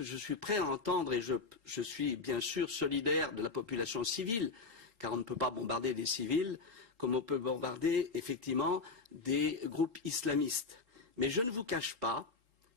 je suis prêt à entendre et je suis bien sûr solidaire de la population civile, car on ne peut pas bombarder des civils comme on peut bombarder effectivement des groupes islamistes. Mais je ne vous cache pas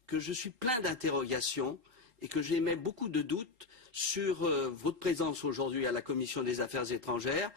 que je suis plein d'interrogations et que j'émets beaucoup de doutes sur votre présence aujourd'hui à la Commission des Affaires étrangères,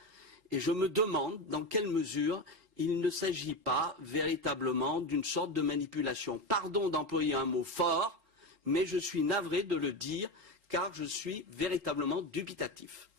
et je me demande dans quelle mesure il ne s'agit pas véritablement d'une sorte de manipulation. Pardon d'employer un mot fort, mais je suis navré de le dire, car je suis véritablement dubitatif.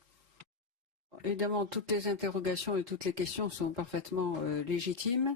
Évidemment, toutes les interrogations et toutes les questions sont parfaitement légitimes,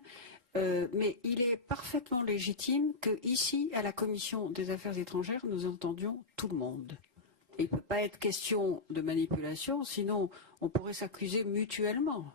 mais il est parfaitement légitime qu'ici, à la Commission des Affaires étrangères, nous entendions tout le monde. Il ne peut pas être question de manipulation, sinon on pourrait s'accuser mutuellement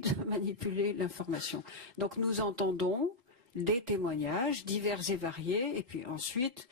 de manipuler l'information. Donc nous entendons des témoignages divers et variés, et puis ensuite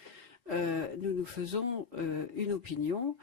nous nous faisons une opinion.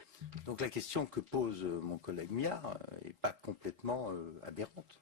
Donc la question que pose mon collègue Miard n'est pas complètement aberrante.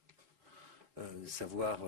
Savoir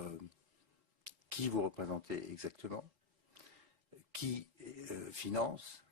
qui vous représentez exactement, qui finance,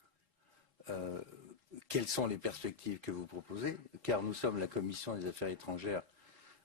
quelles sont les perspectives que vous proposez, car nous sommes la Commission des Affaires étrangères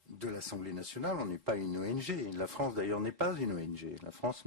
de l'Assemblée nationale, on n'est pas une ONG. La France d'ailleurs n'est pas une ONG. La France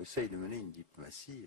essaye de mener une diplomatie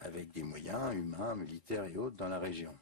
avec des moyens humains, militaires et autres dans la région.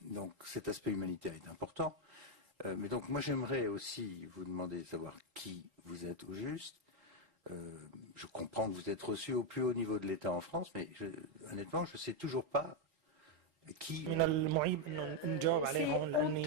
Donc cet aspect humanitaire est important. Mais donc moi j'aimerais aussi vous demander de savoir qui vous êtes au juste. Je comprends que vous êtes reçu au plus haut niveau de l'État en France, mais honnêtement je ne sais toujours pas qui. من المعيب انه نجاوب عليه هون لاني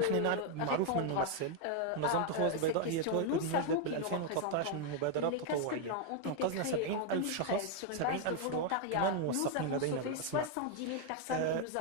نحن معروف من نمثل. منظمة الخوذ البيضاء هي نجدت بال 2013 من مبادرات تطوعية انقذنا 70,000 شخص، 70,000 روح كمان موثقين لدينا بالاسماء.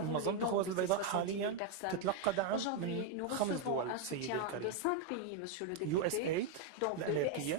منظمة الخوذ البيضاء حاليا تتلقى دعم من 5 دول سيدي الكريم. USAID الامريكية،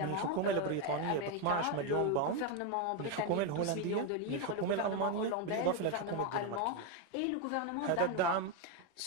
من الحكومة البريطانية ب 12 مليون باوند، من الحكومة الهولندية، من الحكومة الألمانية، بالإضافة للحكومة الدنماركية. هذا الدعم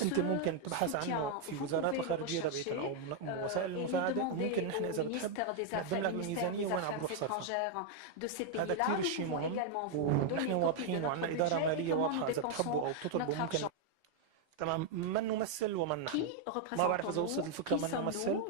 أنت ممكن تبحث عنه في وزارات الخارجية تبعتنا أو وسائل المساعدة، وممكن نحن إذا بتحب نقدم لك الميزانية وين عم بروح صرفها. هذا كثير شيء مهم، ونحن واضحين وعندنا إدارة مالية واضحة. إذا بتحبوا أو بتطلبوا ممكن. تمام، من نمثل ومن نحن. ما بعرف إذا وصلت الفكرة من نمثل.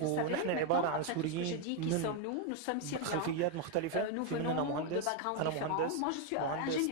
ونحن عبارة عن سوريين من خلفيات مختلفة، في مننا مهندس، أنا مهندس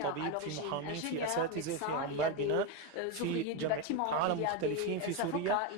طبيب، في محامين، في أساتذة، في عمال بناء، في عالم مختلفين في سوريا،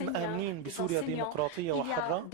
مآمنين بسوريا ديمقراطية وحرة،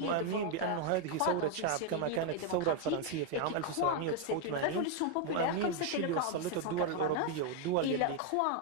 مؤمنين بأن هذه ثورة شعب كما كانت الثورة الفرنسية في عام 1789، مؤمنين بالشيء اللي وصلته الدول الأوروبية والدول اللي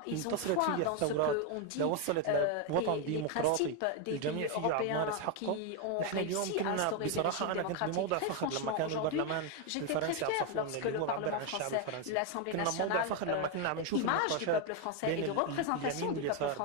انتصرت فيها الثورات لو وصلت لوطن ديمقراطي الجميع فيه عم يمارس حقه. نحن اليوم كنا بصراحة أنا كنت بموضع فخر لما كان البرلمان الفرنسي عصفون اللي هو بعبر عن الشعب الفرنسي. كنا بموضع فخر لما كنا عم نشوف النقاشات بين اليمين واليسار،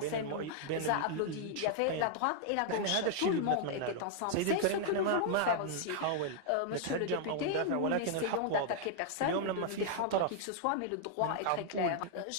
بين الشقين. نحن هذا الشيء اللي بنتمنى له. سيدي الكريم، نحن ما عم نحاول نتهجم أو ندافع، ولكن الحق واضح. اليوم لما في طرف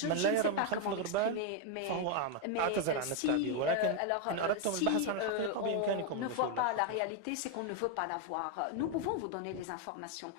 من لا يرى من خلف الغربال فهو أعمى. أعتذر عن التعبير، ولكن إن أردتم البحث عن الحقيقة بإمكانكم ne voit pas la réalité, c'est qu'on ne veut pas la voir. Nous pouvons vous donner les informations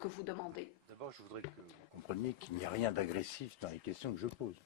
que vous demandez. D'abord, je voudrais que vous compreniez qu'il n'y a rien d'agressif dans les questions que je pose.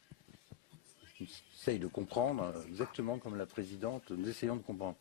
J'essaye de comprendre exactement comme la présidente, nous essayons de comprendre.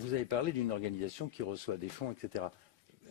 Vous avez parlé d'une organisation qui reçoit des fonds, etc.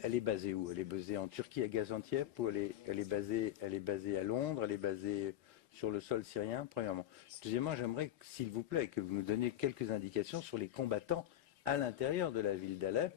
Elle est basée où? Elle est basée en Turquie, à Gaziantep, ou elle est basée à Londres, elle est basée sur le sol syrien, premièrement. Deuxièmement, j'aimerais, s'il vous plaît, que vous nous donniez quelques indications sur les combattants à l'intérieur de la ville d'Alep,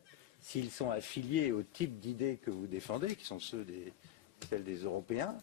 s'ils sont affiliés au type d'idées que vous défendez, qui sont celles des Européens,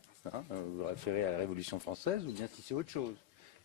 vous référez à la Révolution française, ou bien si c'est autre chose.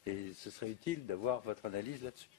Et ce serait utile d'avoir votre analyse là-dessus.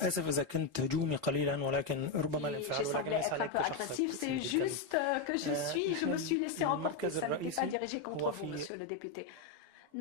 آسف إذا كنت هجومي قليلا، ولكن ربما الانفعال ولكن ليس عليك كشخص. C'est juste que je me suis laissé emporter, ça n'était pas dirigé contre vous, monsieur le député.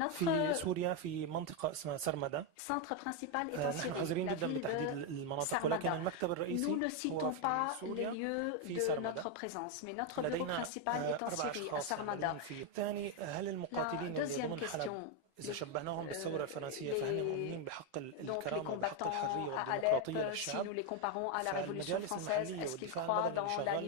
في سوريا في منطقة اسمها سرمدة. Centre principal est en نحن حذرين جدا بتحديد المناطق، ولكن المكتب الرئيسي Nous ne citons pas les lieux de notre présence, mais notre bureau principal est en Syrie, à Sarmada. الثاني، هل المقاتلين اللي ضمن حلب إذا شبهناهم بالثورة الفرنسية فهن مؤمنين بحق donc les الكرامة وبحق combattants الحرية à والديمقراطية Alep, si للشعب. nous les comparons à la Révolution فالمجالس française, المحلية est-ce qu'ils والدفاع croient المدني dans la شغال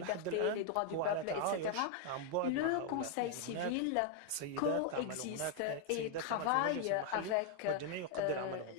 لحد liberté, les الآن droits du هو على peuple, etc. تعايش عن بعد مع Le هؤلاء. Conseil civil سيدات تعمل coexiste هناك، et سيدات تعمل في المجلس travaille المحلي avec والجميع يقدر عملهم. هناك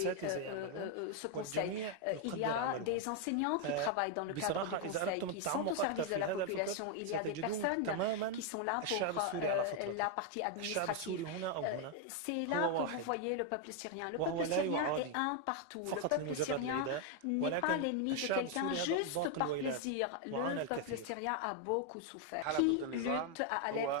أساتذة يعملون ce conseil. والجميع Il y يقدر a عملهم. des enseignants qui travaillent dans le cadre بصراحة du إذا conseil, أردتم qui sont التعمق au service أكثر de في la هذا population. الفكر Il y a des ستجدون personnes تماما qui sont là الشعب pour السوري على فطرته. la partie الشعب السوري administrative. هنا أو هنا C'est là هو que واحد. vous voyez le peuple syrien. Le وهو peuple لا syrien يعادي est un partout. Le فقط peuple لمجرد syrien العداء n'est pas ولكن l'ennemi de الشعب quelqu'un السوري هذا juste ذاق par الويلات plaisir. وعانى Le peuple الكثير. syrien a beaucoup souffert. حلب Qui ضد النظام lutte à Alep هو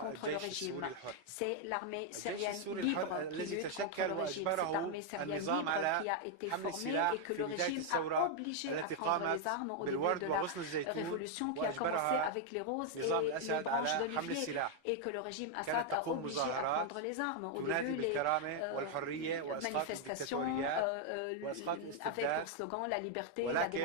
contre le الجيش régime? السوري الحر. C'est l'armée الجيش syrienne السوري libre الحر qui الذي lutte contre تشكل le régime. Cette وأجبره armée syrienne النظام libre على qui a été حمل formée السلاح et que في le بداية régime a الثورة obligé à التي prendre les قامت armes au début بالورد de la وغصن الزيتون révolution qui a commencé وأجبرها avec les roses et نظام les الأسد branches على حمل d'olivier السلاح. et que le régime Assad كانت a تقوم obligé à مظاهرات prendre les armes. Au تنادي début, les بالكرامة والحرية وإسقاط manifestations الدكتاتوريات وإسقاط avec الاستبداد pour slogan la liberté, la ولكن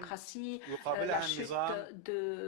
démocratie, يقابلها la chute النظام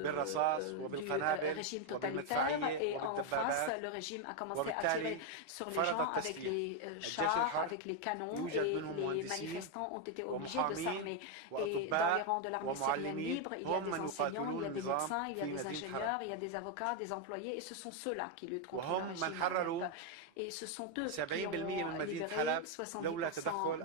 بالرصاص du وبالقنابل régime totalitaire وبالمدفعية et en face, وبالدبابات le régime a commencé à وبالتالي tirer sur les فرض gens avec التسليح. les الجيش chars, الحر avec les canons يوجد et منهم les مهندسين manifestants ont été obligés de ومحامين s'armer. Et dans les وأطباء rangs de l'armée syrienne ومعلمين libre, il y a هم des من enseignants, il y a يقاتلون des النظام médecins, il y a في des مدينة ingénieurs, حلب il y a des avocats, des employés et ce sont ceux-là qui luttent contre le وهم من régime. حرروا Et ce sont eux qui 70% ont من مدينة libéré حلب 70% لولا تدخل de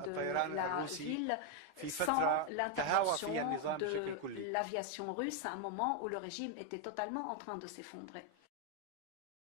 الطيران la الروسي ville في sans فترة تهاوى فيها l'intervention النظام بشكل de كلي. l'aviation russe à un moment où le régime était totalement en train de s'effondrer.